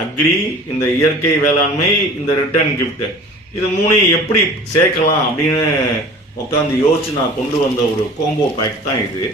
Agri, இந்த இயற்கை வேளாண்மை, இந்த ரிட்டர்ன் கிஃப்ட், இது மூணையும் எப்படி சேர்க்கலாம் அப்படின்னு உட்காந்து யோசிச்சு நான் கொண்டு வந்த ஒரு கோம்போ பேக் தான் இது.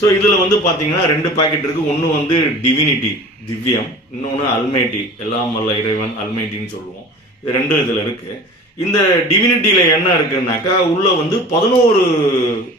ஸோ இதில் வந்து பார்த்தீங்கன்னா 2 பாக்கெட் இருக்குது. ஒன்று வந்து டிவினிட்டி, திவ்யம், இன்னொன்று அல்மைட்டி, எல்லாம் வல்ல இறைவன், அல்மைட்டின்னு சொல்லுவோம். இது 2 இதில் இருக்குது. இந்த டிவினிட்டியில் என்ன இருக்குன்னாக்கா, உள்ள வந்து 11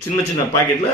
சின்ன சின்ன பாக்கெட்டில்,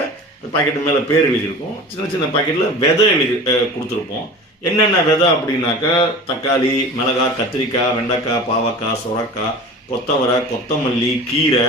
பாக்கெட்டு மேலே பேர் எழுதியிருக்கும், சின்ன சின்ன பாக்கெட்டில் விதை எழுதி கொடுத்துருப்போம். என்னென்ன விதை அப்படின்னாக்கா, தக்காளி, மிளகாய், கத்திரிக்காய், வெண்டைக்காய், பாவக்காய், சுரக்காய், கொத்தவரை, கொத்தமல்லி, கீரை,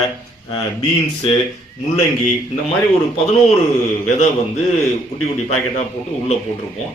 பீன்ஸு, முள்ளங்கி, இந்த மாதிரி ஒரு 11 விதை வந்து குட்டி குட்டி பாக்கெட்டாக போட்டு உள்ளே போட்டிருப்போம்.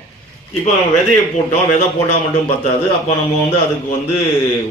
இப்போ விதையை போட்டோம், விதை போட்டால் மட்டும் பத்தாது, அப்போ நம்ம வந்து அதுக்கு வந்து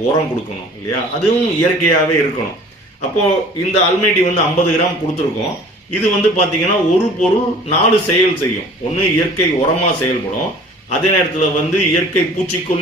உரம் கொடுக்கணும் இல்லையா, அதுவும் இயற்கையாகவே இருக்கணும். அப்போது இந்த அல்மைட்டி வந்து 50 கிராம் கொடுத்துருக்கோம். இது வந்து பார்த்தீங்கன்னா ஒரு பொருள் 4 செயல் செய்யும். ஒன்று இயற்கை உரமாக செயல்படும், அதே நேரத்தில் வந்து இயற்கை பூச்சிக்கொல்லி